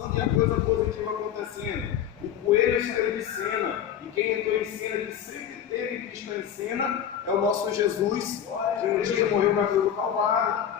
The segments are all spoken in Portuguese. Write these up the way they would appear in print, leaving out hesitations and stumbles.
passando e a coisa positiva acontecendo. O coelho saiu de cena, e quem entrou em cena, que sempre teve que estar em cena, é o nosso Jesus, que um dia morreu na cruz do Calvário.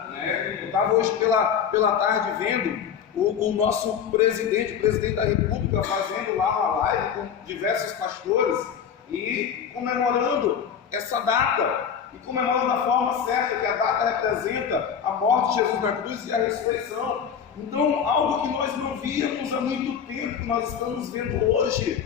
Eu estava hoje pela tarde vendo o nosso presidente, o presidente da República, fazendo lá uma live com diversos pastores e comemorando essa data. E comemorando da forma certa, que a data representa a morte de Jesus na cruz e a ressurreição. Então, algo que nós não víamos há muito tempo, nós estamos vendo hoje.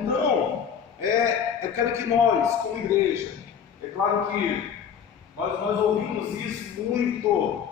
Então, eu quero que nós, como igreja, é claro que nós ouvimos isso muito.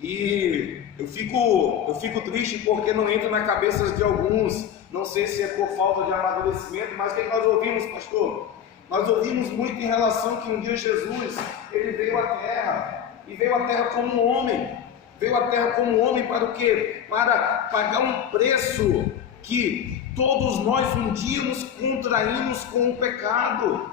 E eu fico triste porque não entra na cabeça de alguns, não sei se é por falta de amadurecimento, mas o que nós ouvimos, pastor? Nós ouvimos muito em relação que um dia Jesus, ele veio à Terra, e veio à Terra como um homem. Veio à Terra como um homem para o quê? Para pagar um preço que todos nós um dia nos contraímos com o pecado.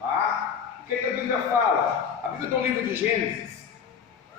O que a Bíblia fala? A Bíblia tem um livro de Gênesis.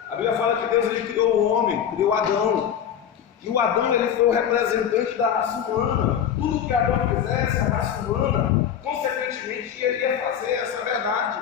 A Bíblia fala que Deus ele criou o homem, criou Adão. E o Adão ele foi o representante da raça humana. Tudo que Adão fizesse, a raça humana, consequentemente, iria fazer, essa é a verdade.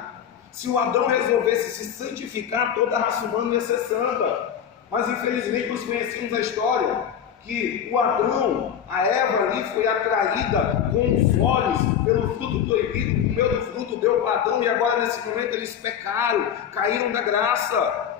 Se o Adão resolvesse se santificar, toda a raça humana ia ser santa. Mas infelizmente nós conhecemos a história, que o Adão, a Eva ali foi atraída com os olhos pelo fruto proibido, comeu do fruto, deu para Adão, e agora nesse momento eles pecaram, caíram da graça,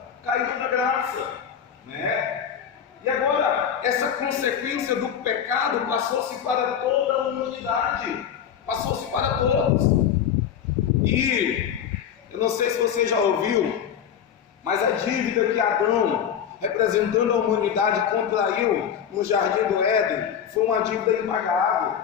E agora, essa consequência do pecado passou-se para toda a humanidade, passou-se para todos. E eu não sei se você já ouviu, mas a dívida que Adão, representando a humanidade, contraiu no Jardim do Éden, foi uma dívida impagável.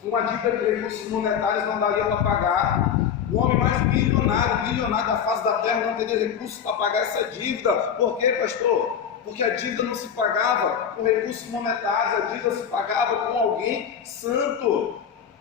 Foi uma dívida que recursos monetários não dariam para pagar. O homem mais bilionário da face da terra não teria recursos para pagar essa dívida. Por quê, pastor? Porque a dívida não se pagava com recursos monetários, a dívida se pagava com alguém santo,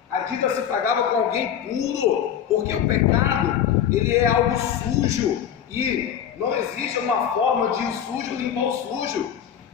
a dívida se pagava com alguém puro, porque o pecado, ele é algo sujo, e não existe uma forma de o sujo limpar o sujo,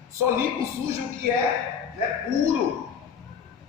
só limpa o sujo que é puro.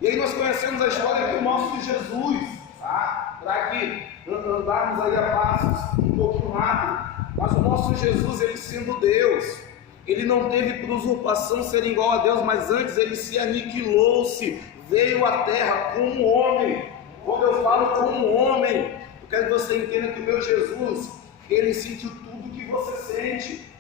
E aí nós conhecemos a história do nosso Jesus, para que andarmos aí a passos um pouquinho rápido, mas o nosso Jesus, ele sendo Deus, ele não teve por usurpação ser igual a Deus, mas antes ele se aniquilou-se, veio à terra como homem. Quando eu falo como homem, eu quero que você entenda que o meu Jesus, ele sentiu tudo que você sente.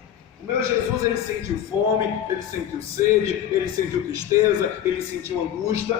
O meu Jesus, ele sentiu fome, ele sentiu sede, ele sentiu tristeza, ele sentiu angústia.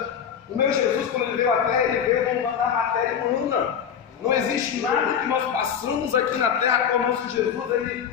O meu Jesus, quando ele veio à terra, ele veio na matéria humana. Não existe nada que nós passamos aqui na terra com o nosso Jesus,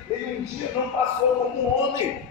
ele um dia não passou como um homem.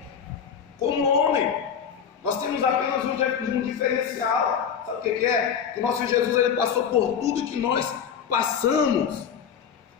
Nós temos apenas um diferencial. Sabe o que é? Que o nosso Jesus, ele passou por tudo que nós passamos,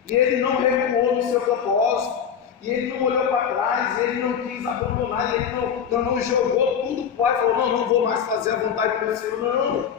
e ele não recuou no seu propósito, e ele não olhou para trás, e ele não quis abandonar, e ele não jogou tudo para e falou, não vou mais fazer a vontade do meu Senhor, não.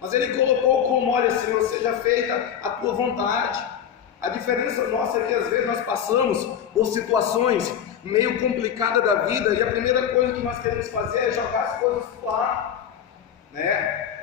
Mas ele colocou como, olha, Senhor, seja feita a tua vontade. A diferença nossa é que às vezes nós passamos por situações meio complicadas da vida, e a primeira coisa que nós queremos fazer é jogar as coisas para lá.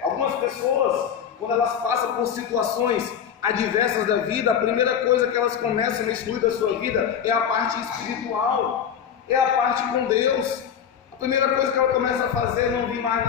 Algumas pessoas, quando elas passam por situações adversas da vida, a primeira coisa que elas começam a excluir da sua vida é a parte espiritual, é a parte com Deus. A primeira coisa que ela começa a fazer é não vir mais,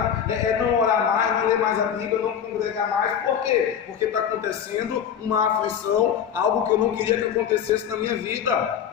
não orar mais, não ler mais a Bíblia, não congregar mais. Por quê? Porque está acontecendo uma aflição, algo que eu não queria que acontecesse na minha vida.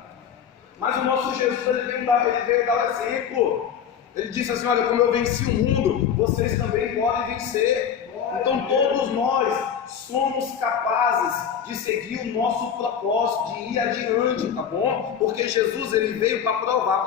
Mas o nosso Jesus, ele veio dar o exemplo. Ele disse assim, olha, como eu venci o mundo, vocês também podem vencer. Então todos nós somos capazes de seguir o nosso propósito, de ir adiante, tá bom? Porque Jesus, ele veio para provar,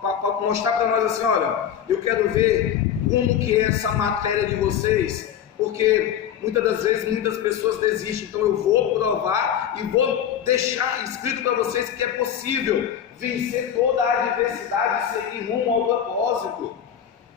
para mostrar para nós assim, olha, eu quero ver como que é essa matéria de vocês, porque muitas das vezes muitas pessoas desistem, então eu vou provar e vou deixar escrito para vocês que é possível vencer toda a adversidade e seguir rumo ao propósito.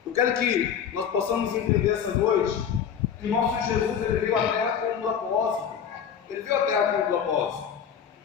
Eu quero que nós possamos entender essa noite que o nosso Jesus, ele veio à terra com um propósito. Ele veio à terra com um propósito.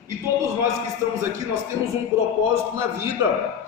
E todos nós que estamos aqui, nós temos um propósito na vida.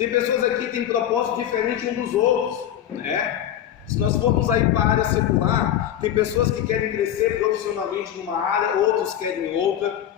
Tem pessoas aqui que têm propósito diferente um dos outros, né? Se nós formos aí para a área secular, tem pessoas que querem crescer profissionalmente numa área, outros querem outra.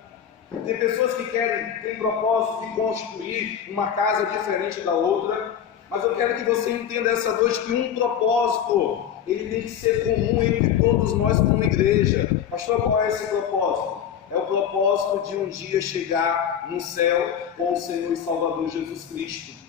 Tem pessoas que têm propósito de construir uma casa diferente da outra. Mas eu quero que você entenda essa noite que um propósito, ele tem que ser comum entre todos nós como igreja. Pastor, qual é esse propósito? É o propósito de um dia chegar no céu com o Senhor e Salvador Jesus Cristo.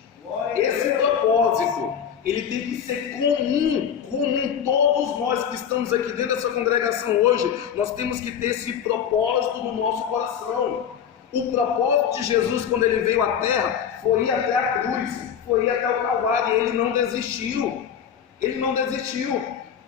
Esse propósito, ele tem que ser comum, todos nós que estamos aqui dentro dessa congregação hoje, nós temos que ter esse propósito no nosso coração. O propósito de Jesus, quando ele veio à terra, foi ir até a cruz, foi ir até o Calvário, e ele não desistiu.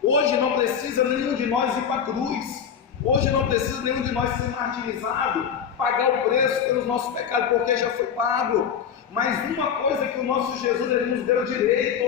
Hoje não precisa nenhum de nós ir para a cruz, hoje não precisa nenhum de nós ser martirizado, pagar o preço pelos nossos pecados, porque já foi pago. Mas uma coisa que o nosso Jesus, ele nos deu direito,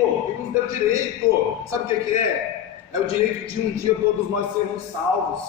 sabe o que é? É o direito de um dia todos nós sermos salvos.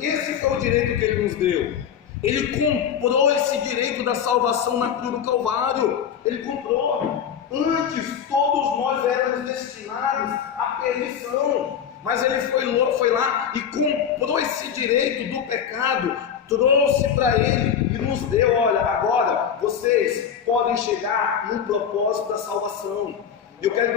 Esse foi o direito que ele nos deu. Ele comprou esse direito da salvação na cruz do Calvário. Ele comprou. Antes todos nós éramos destinados à perdição, mas ele foi lá e comprou esse direito do pecado, trouxe para ele e nos deu. Olha, agora vocês podem chegar no propósito da salvação. Eu quero que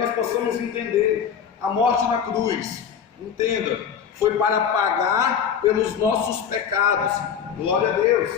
nós possamos entender a morte na cruz. Entenda, foi para pagar pelos nossos pecados. Glória a Deus,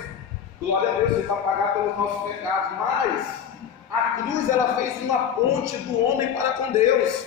ele vai pagar pelos nossos pecados. Mas a cruz, ela fez uma ponte do homem para com Deus.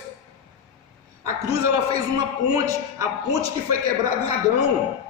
A cruz, ela fez uma ponte, a ponte que foi quebrada em Adão.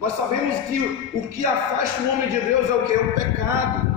Nós sabemos que o que afasta o homem de Deus é o que? É o pecado.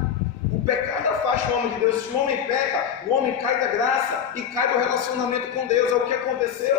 O pecado afasta o homem de Deus. Se o homem peca, o homem cai da graça e cai do relacionamento com Deus. É o que aconteceu.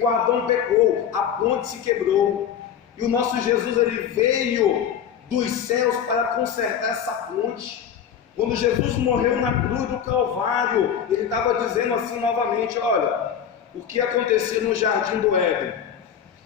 O Adão pecou, a ponte se quebrou. E o nosso Jesus, ele veio dos céus para consertar essa ponte. Quando Jesus morreu na cruz do Calvário, ele estava dizendo assim novamente: olha, o que aconteceu no jardim do Éden,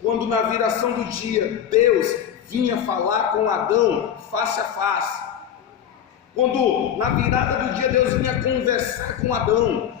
quando na viração do dia Deus vinha falar com Adão face a face, quando na virada do dia Deus vinha conversar com Adão.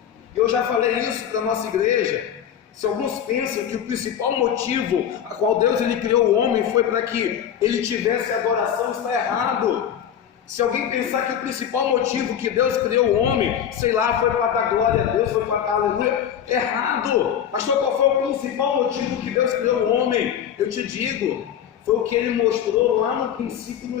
Eu já falei isso para a nossa igreja. Se alguns pensam que o principal motivo a qual Deus ele criou o homem foi para que ele tivesse adoração, está errado. Se alguém pensar que o principal motivo que Deus criou o homem, sei lá, foi para dar glória a Deus, foi para dar aleluia, errado. Pastor, qual foi o principal motivo que Deus criou o homem? Eu te digo, foi o que ele mostrou lá no princípio no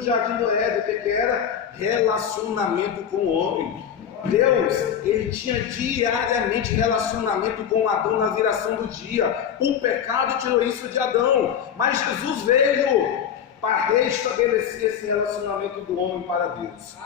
jardim do Éden, que era relacionamento com o homem. Deus, ele tinha diariamente relacionamento com Adão na viração do dia. O pecado tirou isso de Adão, mas Jesus veio para restabelecer esse relacionamento do homem para Deus.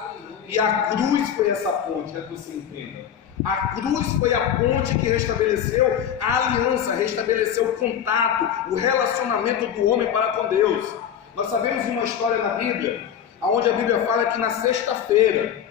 E a cruz foi essa ponte, é que você entenda. A cruz foi a ponte que restabeleceu a aliança, restabeleceu o contato, o relacionamento do homem para com Deus. Nós sabemos uma história na Bíblia, onde a Bíblia fala que na sexta-feira,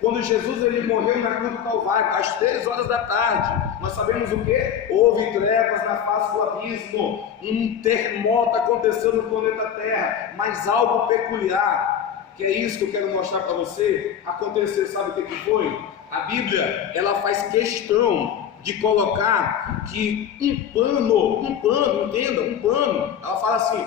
quando Jesus ele morreu na cruz do Calvário, às 3 horas da tarde, nós sabemos o que? Houve trevas na face do abismo, um terremoto aconteceu no planeta Terra, mas algo peculiar, que é isso que eu quero mostrar para você, aconteceu, sabe o que foi? A Bíblia, ela faz questão de colocar que um pano, entenda, um pano, ela fala assim: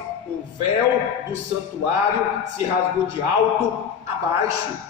o véu do santuário se rasgou de alto a baixo.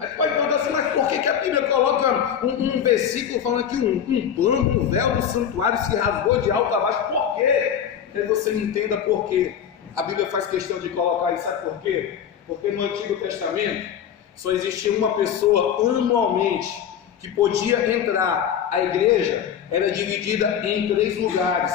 Aí pode perguntar assim, mas por que a Bíblia coloca um versículo falando que um pano, um véu do santuário se rasgou de alto a baixo? Por quê? Que você entenda por quê. A Bíblia faz questão de colocar isso, sabe por quê? Porque no Antigo Testamento só existia uma pessoa anualmente que podia entrar. A igreja era dividida em 3 lugares,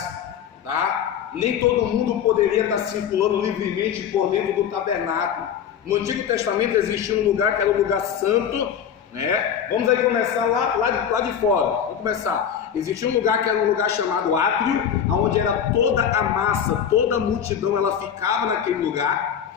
tá? Nem todo mundo poderia estar circulando livremente por dentro do tabernáculo. No Antigo Testamento existia um lugar que era o lugar santo, né? Vamos aí começar lá de fora. Vamos começar. Existia um lugar que era um lugar chamado átrio, onde era toda a massa, toda a multidão, ela ficava naquele lugar.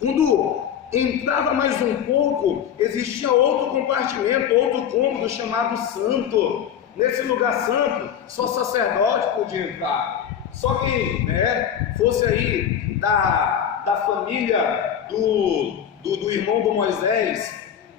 Quando entrava mais um pouco, existia outro compartimento, outro cômodo chamado santo. Nesse lugar santo, só sacerdote podia entrar. Só quem, né, fosse aí da família do irmão do Moisés,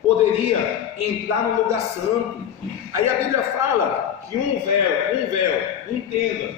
poderia entrar no lugar santo. Aí a Bíblia fala que um véu, entenda,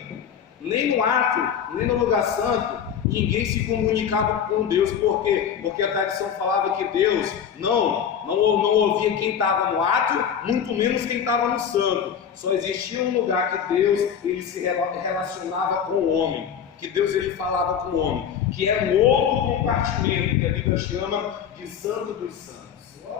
nem no átrio, nem no lugar santo, ninguém se comunicava com Deus. Por quê? Porque a tradição falava que Deus não ouvia quem estava no átrio, muito menos quem estava no santo. Só existia um lugar que Deus ele se relacionava com o homem, que Deus ele falava com o homem, que é um outro compartimento que a Bíblia chama de Santo dos Santos.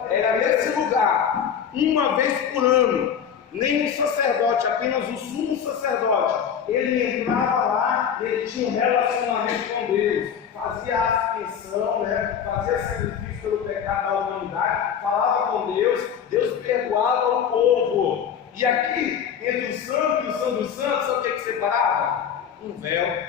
Era nesse lugar, uma vez por ano, nem o sacerdote, apenas o sumo sacerdote, ele entrava lá e ele tinha um relacionamento com Deus, fazia aspersão, fazia sacrifício pelo pecado da humanidade, falava com Deus, Deus perdoava o povo. E aqui, entre o santo e o santo dos santos, sabe o que separava? Um véu,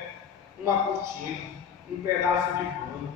uma cortina, um pedaço de pano.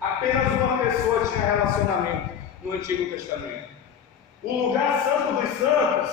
Apenas uma pessoa tinha relacionamento no Antigo Testamento. O lugar santo dos santos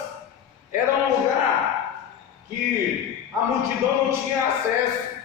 era um lugar que a multidão não tinha acesso.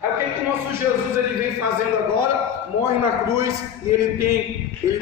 Aí o que o nosso Jesus ele vem fazendo agora? Morre na cruz e ele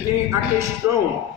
tem a questão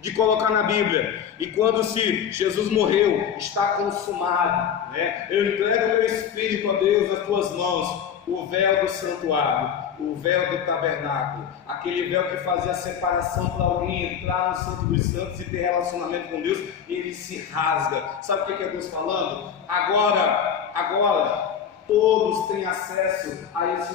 de colocar na Bíblia: e quando se Jesus morreu, está consumado, eu entrego meu espírito a Deus nas tuas mãos. O véu do santuário, o véu do tabernáculo, aquele véu que fazia a separação para alguém entrar no Santo dos Santos e ter relacionamento com Deus, ele se rasga. Sabe o que é Deus falando? Agora todos têm acesso a esse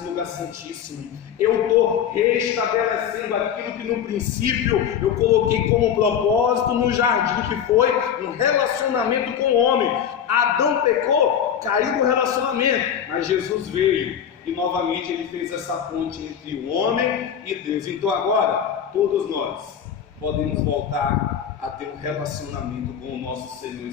lugar santíssimo. Eu estou restabelecendo aquilo que no princípio eu coloquei como propósito no jardim, que foi um relacionamento com o homem. Adão pecou, caiu no relacionamento, mas Jesus veio e novamente ele fez essa ponte entre o homem e Deus. Então agora todos nós podemos voltar a ter um relacionamento com o nosso Senhor e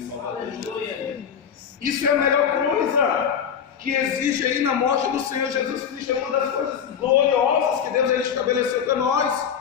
Salvador Jesus. Isso é a melhor coisa que existe aí na morte do Senhor Jesus Cristo. É uma das coisas gloriosas que Deus ele estabeleceu para nós.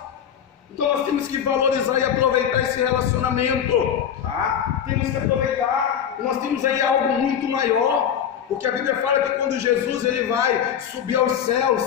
Então nós temos que valorizar e aproveitar esse relacionamento, tá? Temos que aproveitar. E nós temos aí algo muito maior, porque a Bíblia fala que quando Jesus ele vai subir aos céus,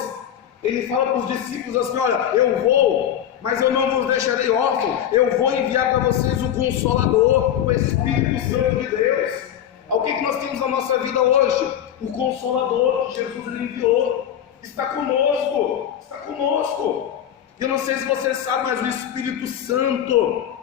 ele fala para os discípulos assim: olha, eu vou, mas eu não vos deixarei órfãos, eu vou enviar para vocês o Consolador, o Espírito Santo de Deus. O que nós temos na nossa vida hoje? O Consolador que Jesus ele enviou, está conosco, está conosco. Eu não sei se você sabe, mas o Espírito Santo,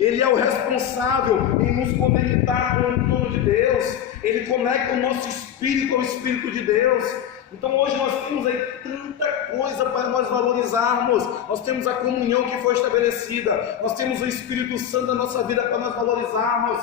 ele é o responsável em nos conectar com o trono de Deus. Ele conecta o nosso espírito ao Espírito de Deus. Então hoje nós temos aí tanta coisa para nós valorizarmos. Nós temos a comunhão que foi estabelecida, nós temos o Espírito Santo na nossa vida para nós valorizarmos,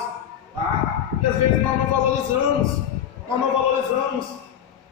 tá? E às vezes nós não valorizamos.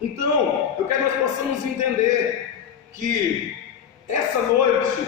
Então eu quero que nós possamos entender que essa noite,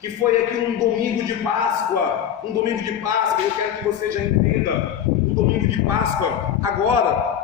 que foi aqui um domingo de Páscoa, eu quero que você já entenda, um domingo de Páscoa, agora,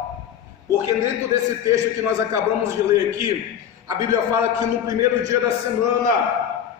porque dentro desse texto que nós acabamos de ler aqui, a Bíblia fala que no primeiro dia da semana,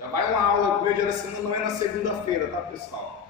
já vai uma aula, o primeiro dia da semana não é na segunda-feira, tá pessoal?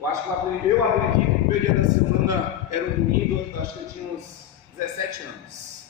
Eu acho que eu abri aqui que o primeiro dia da semana era um domingo, acho que eu tinha uns 17 anos.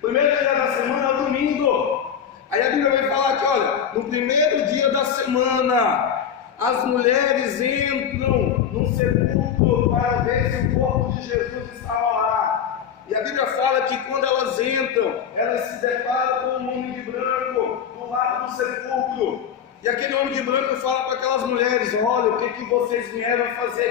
Primeiro dia da semana é o domingo. Aí a Bíblia vai falar que, olha, no primeiro dia da semana, as mulheres entram no sepulcro para ver se o corpo de Jesus estava lá. E a Bíblia fala que quando elas entram, elas se deparam com um homem de branco do lado do sepulcro. E aquele homem de branco fala para aquelas mulheres: olha, o que vocês vieram fazer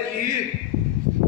aqui?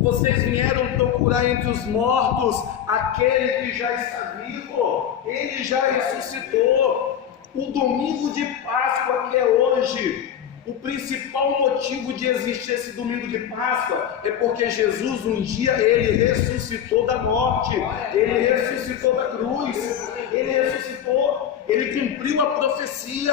Vocês vieram procurar entre os mortos aquele que já está vivo, ele já ressuscitou. O domingo de Páscoa que é hoje, o principal motivo de existir esse domingo de Páscoa é porque Jesus um dia ele ressuscitou da morte, ele ressuscitou da cruz, ele ressuscitou, ele cumpriu a profecia.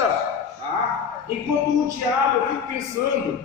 Tá? Enquanto o diabo, eu fico pensando,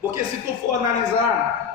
porque se tu for analisar,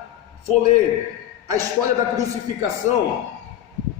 for ler a história da crucificação,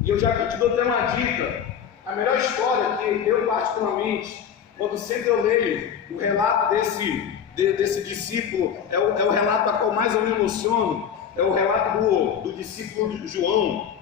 e eu já te dou até uma dica, a melhor história que eu particularmente, quando sempre eu leio o relato desse discípulo, é o relato a qual mais eu me emociono, é o relato do discípulo João.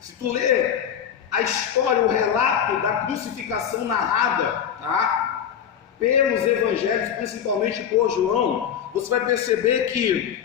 Se tu ler a história, o relato da crucificação narrada, tá? Pelos evangelhos, principalmente por João, você vai perceber que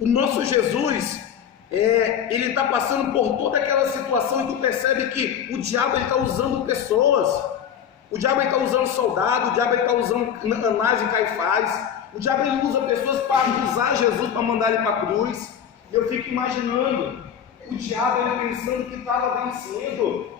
o nosso Jesus, ele está passando por toda aquela situação e tu percebe que o diabo está usando pessoas, o diabo está usando soldado, o diabo está usando Anás e Caifás, o diabo ele usa pessoas para acusar Jesus, para mandar ele para a cruz. Eu fico imaginando o diabo ele pensando que estava vencendo,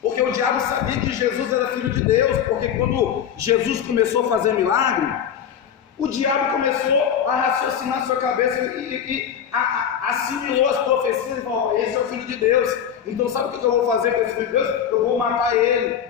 porque o diabo sabia que Jesus era filho de Deus, porque quando Jesus começou a fazer milagre, o diabo começou a raciocinar na sua cabeça e assimilou as profecias e falou: esse é o filho de Deus, então sabe o que eu vou fazer com esse filho de Deus? Eu vou matar ele.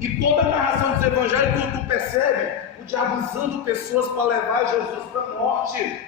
E toda a narração dos evangelhos tu percebe o diabo usando pessoas para levar Jesus para a morte.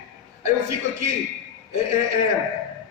Aí eu fico aqui